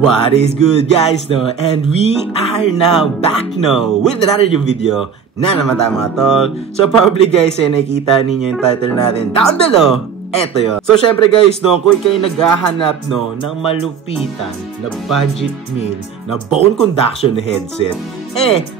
What is good guys, no? And we are now back no with another new video na naman tayo mga tol. So probably guys, nakikita ninyo yung title natin down below. Eto yun. So syempre guys, no, kung kayo naghahanap no ng malupitan na budget meal na bone conduction headset,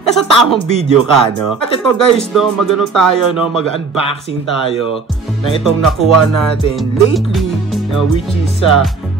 nasa tamang video ka, no? At ito guys, no, magano tayo, no, mag-unboxing tayo na itong nakuha natin lately, no, which is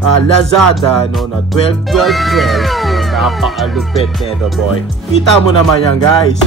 Lazada, no, na 12-12-12. Napakalupit nito, boy. Kita mo naman yan, guys.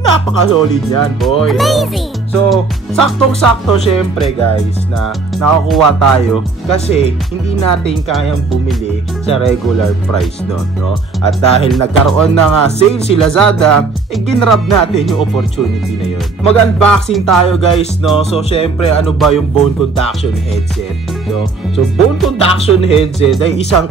Napaka-solid yan, boy. Amazing! So, saktong-sakto syempre, guys, na nakakuha tayo kasi hindi natin kayang bumili sa regular price doon, no? At dahil nagkaroon ng sale si Lazada, ginrab natin yung opportunity na yun. Mag-unboxing tayo, guys, no? So, syempre, ano ba yung bone conduction headset? No? So, bone conduction headset ay isang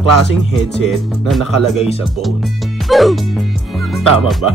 klaseng headset na nakalagay sa bone. Tama ba?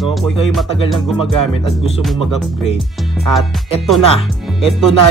No, kung kayo matagal nang gumagamit at gusto mo mag-upgrade, at ito na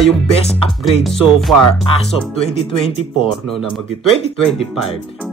yung best upgrade so far as of 2024, no, na mag-2025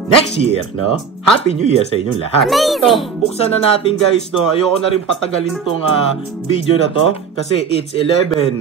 next year, no? Happy New Year sa inyong lahat. Ito, buksan na natin guys, no? Ayoko na rin patagalin tong video na to kasi it's 11:14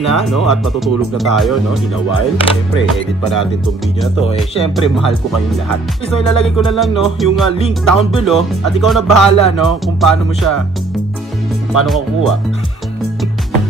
na, no? At matutulog na tayo, no? In a while. Siyempre, edit pa natin tong video na to. Siyempre, mahal ko kayong lahat. So, ilalagay ko na lang, no, yung link down below at ikaw na bahala, no, kung paano mo siya, paano kukuha.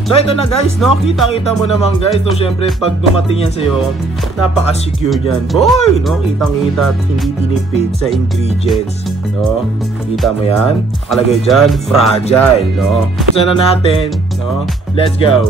So ito na guys, no, kita-kita mo naman guys, no, syempre pag dumating yan sa'yo, napaka-secure yan, boy, no, kitang-kita at hindi tinipid sa ingredients, no, kita mo yan, nakalagay dyan, fragile, no. Buksan na natin, no, let's go.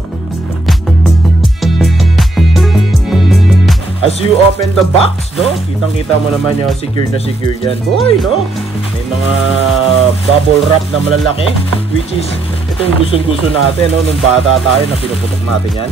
As you open the box, no, kitang-kita mo naman yung secure na secure yan, boy, no. May mga bubble wrap na malalaki, which is itong gusto natin, no, nung bata tayo na pinuputok natin yan.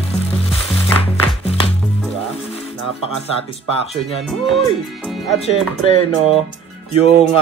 Diba? Napaka-satisfaction yan, boy. At syempre, no, yung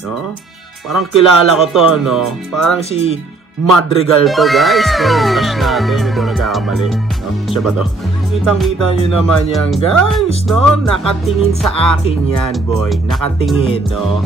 no, parang kilala ko to, no, parang si Madrigal to guys, no, touch natin, ito nagkakamali, no, siya ba to? Kitang-kita nyo naman yan guys, no, nakatingin sa akin yan, boy, nakatingin, no.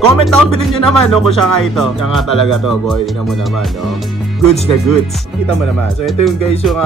Comment down below nyo naman, no, kung siya nga ito. Siya nga talaga to, boy, tingnan mo naman, no, goods na goods, kita mo naman. So ito yung guys yung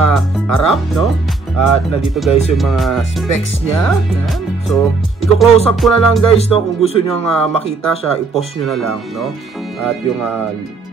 harap, no, at nandito guys yung mga specs nya, yan. So i-close up ko na lang guys, no, kung gusto nyo makita siya, i-post nyo na lang, no, at yung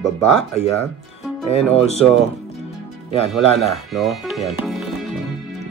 baba, ayan, and also yan, wala na, no, yan,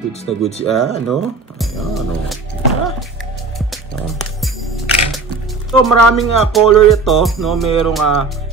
goods na goods, no, ayan, no, no. So maraming color ito, no, merong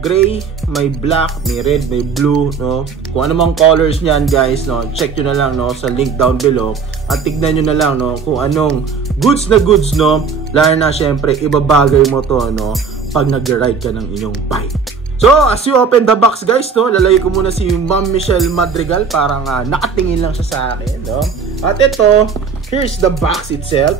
gray, may black, may red, may blue, no, kung ano mang colors niyan guys, no, check nyo na lang, no, sa link down below at tignan nyo na lang, no, kung anong goods na goods, no, lalo na syempre ibabagay mo to, no, pag nag-ride ka ng inyong bike. So, as you open the box guys, no, lalagay ko muna si Ma'am Michelle Madrigal, parang nakatingin lang siya sa akin, no. At ito, here's the box itself,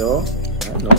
no. Ano?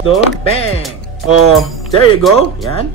No, bang. Oh, there you go. Yan.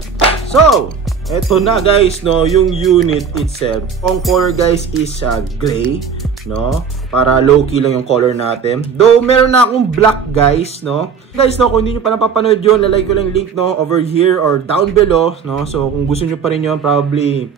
So, ito na guys, no, yung unit itself. Ang color guys is gray, no, para low-key lang yung color natin. Though meron na akong black guys, no. Guys, no, kung hindi nyo pa napapanood yun, lalagay ko lang link, no, over here or down below, no. So kung gusto nyo pa rin yun, probably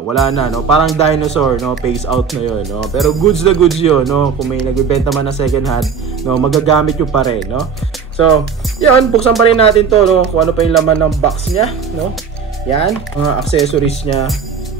wala na, no, parang dinosaur, no, phase out na yun, no. Pero goods na goods yun, no. Kung may nagbebenta man na second hand, no, magagamit nyo pa rin, no. So yan, buksan pa rin natin to, no, kung ano pa yung laman ng box nya, no. Yan, mga accessories nya,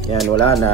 yan, wala na.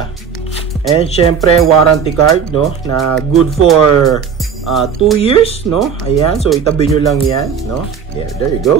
And syempre warranty card, no, na good for 2 years, no. Ayan, so itabi nyo lang yan, no. There you go.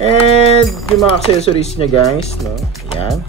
And yung mga accessories nya guys, no. Ayan.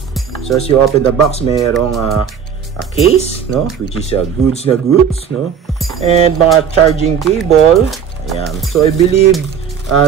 So as you open the box, mayroong a case, no, which is goods na goods, no. And mga charging cable. Ayan. So I believe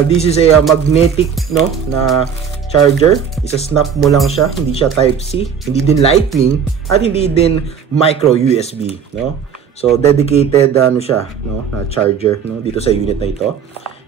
this is a magnetic, no, na charger. Isa-snap mo lang siya, hindi siya Type-C, hindi din Lightning, at hindi din micro USB, no. So dedicated ano siya, no, na charger, no, dito sa unit na ito.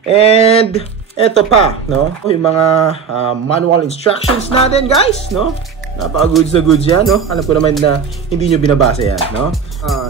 And eto pa, no, yung mga manual instructions natin guys, no. Napaka-goods na goods yan, no? Alam ko naman na hindi nyo binabasa yan, no?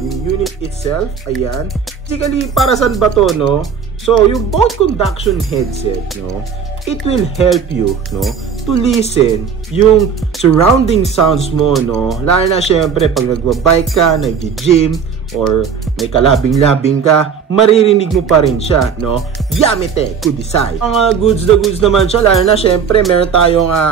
Yung unit itself, ayan. Basically, para saan ba to, no? So, yung bone conduction headset, no? It will help you, no? To listen yung surrounding sounds mo, no? Lalo na syempre pag nagbabike ka, nag-gym, or may kalabing-labing ka, maririnig mo pa rin siya, no? Yamete Kudisai. Mga goods na goods naman siya, lalo na syempre meron tayong,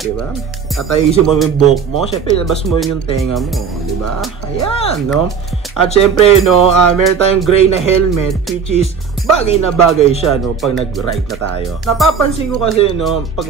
diba? At ayusin mo yung buhok mo, syempre labas mo yung tenga mo, diba? Ayan, no? At syempre, no, meron tayong gray na helmet, which is bagay na bagay siya, no, pag nag-ride na tayo. Napapansin ko kasi, no, pag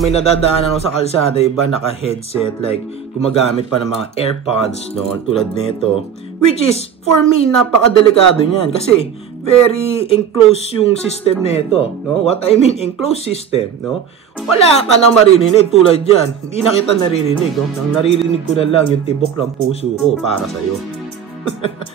may nadadaanan ako sa kalsada, iba naka-headset, like, gumagamit pa ng mga AirPods, no, tulad nito. Which is, for me, napakadelikado niyan. Kasi, very enclosed yung system nito, no? What I mean, enclosed system, no? Wala ka na maririnig tulad yan. Hindi na kita naririnig, no? Nang naririnig ko na lang yung tibok ng puso ko para sa'yo.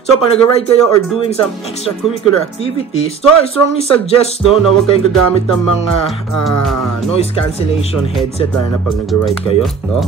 So, pag nag-ride kayo or doing some extracurricular activities, so I strongly suggest, no, na huwag kayong gagamit ng mga noise cancellation headset, lalo na pag nag-ride kayo, no?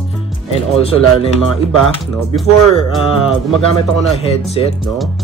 And also, lalo na yung mga iba, no? Before gumagamit ako ng headset, no?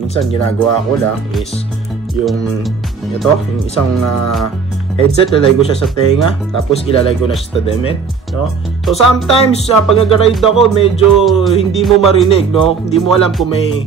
Minsan ginagawa ko lang is yung isang headset, ilalagay ko siya sa tenga, tapos ilalagay ko na siya sa damit, no? So sometimes pag nag-ride ako, medyo hindi mo marinig, no? Hindi mo alam kung may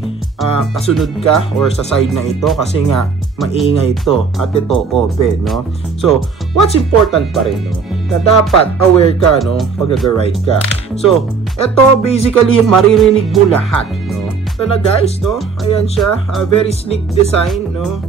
kasunod ka or sa side na ito kasi nga maingay ito at ito open, no? So what's important pa rin, no? Na dapat aware ka, no, pag nag-ride ka. So ito basically maririnig mo lahat, no? Ito na guys, no? Ayan siya, very sleek design, no?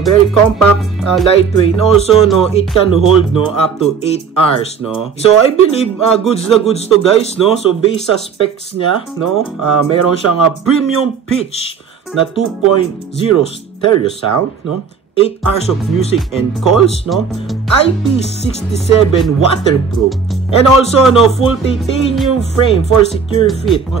Very compact, lightweight, and also, no, it can hold, no, up to 8 hours, no. So I believe goods na goods to guys, no. So based sa specs niya, no, mayroon siyang premium pitch na 2.0 stereo sound, no, 8 hours of music and calls, no, IP67 waterproof, and also, no, full titanium frame for secure fit, no.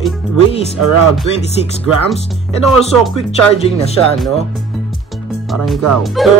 It weighs around 26 grams, and also quick charging na siya, no. Parang ikaw. So,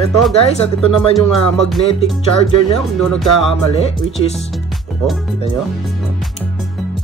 ito guys, at ito naman yung magnetic charger niya, kung doon nagkakamali, which is, kita nyo?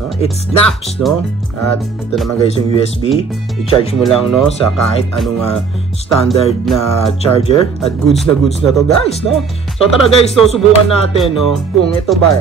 No? It snaps, no? At ito naman guys yung USB. I-charge mo lang, no, sa kahit anong standard na charger. At goods na to guys, no? So, tara guys, no, subukan natin, no, kung ito ba,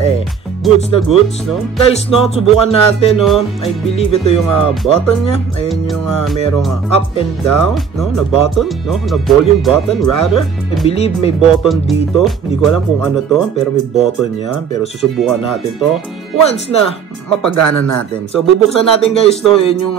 goods na goods, no? Guys, no, subukan natin, no? I believe ito yung button niya. Ayun yung merong up and down, no, na button, no, na volume button rather. I believe may button dito. Hindi ko alam kung ano to, pero may button yan. Pero susubukan natin to once na mapagana natin. So, bubuksan natin guys to. Yun yung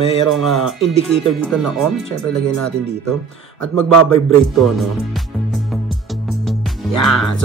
mayroong indicator dito na on. Siyempre, lagay natin dito. At magbabibrate to, no? Yan,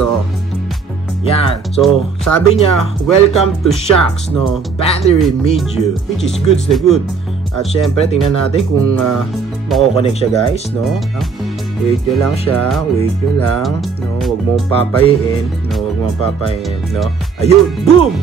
so sabi niya, welcome to Shocks, no, battery made you, which is goods na good. At syempre, tingnan natin kung mako-connect siya guys, no. Wait nyo lang siya, no, wag mo papayin, no. Ayun, boom,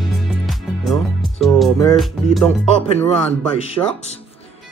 no. So meron ditong open run by Shocks.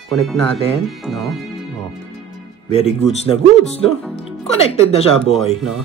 Connect natin, no. Very goods na goods, no. Connected na siya, boy, no.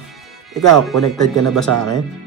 Ikaw, connected ka na ba sa akin?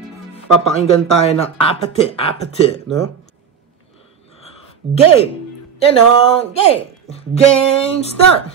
Papakinggan tayo ng apate, no? Game! You know, game start!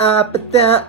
Apate.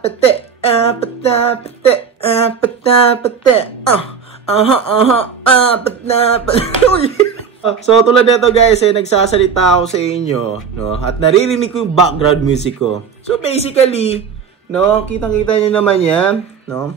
So, tulad nito guys, nagsasalita ako sa inyo, no? At naririnig ko yung background music ko. So, basically, no, kitang-kita nyo naman yan, no?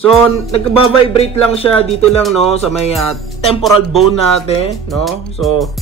So, nagbabibrate lang siya dito lang, no, sa may temporal bone natin, no. So,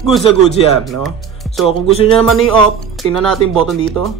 goods na goods yan, no. So, kung gusto niyo naman i-off, tingnan natin yung button dito.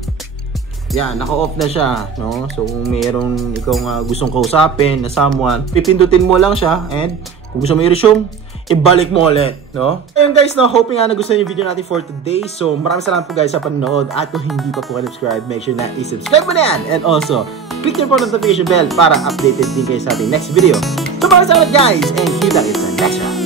Yan, naka-off na siya, no. So, kung mayroong ikaw gustong kausapin na someone, pipindutin mo lang siya, and kung gusto mo i-resume, ibalik mo ulit, no? Ayun guys, no, hoping na nagustuhan yung video natin for today. So, maraming salamat po guys sa panonood. At kung hindi pa po subscribe, make sure na i-subscribe mo na yan. And also, click nyo po notification bell para updated din kayo sa ating next video. So, maraming salamat guys, and kita kita next one.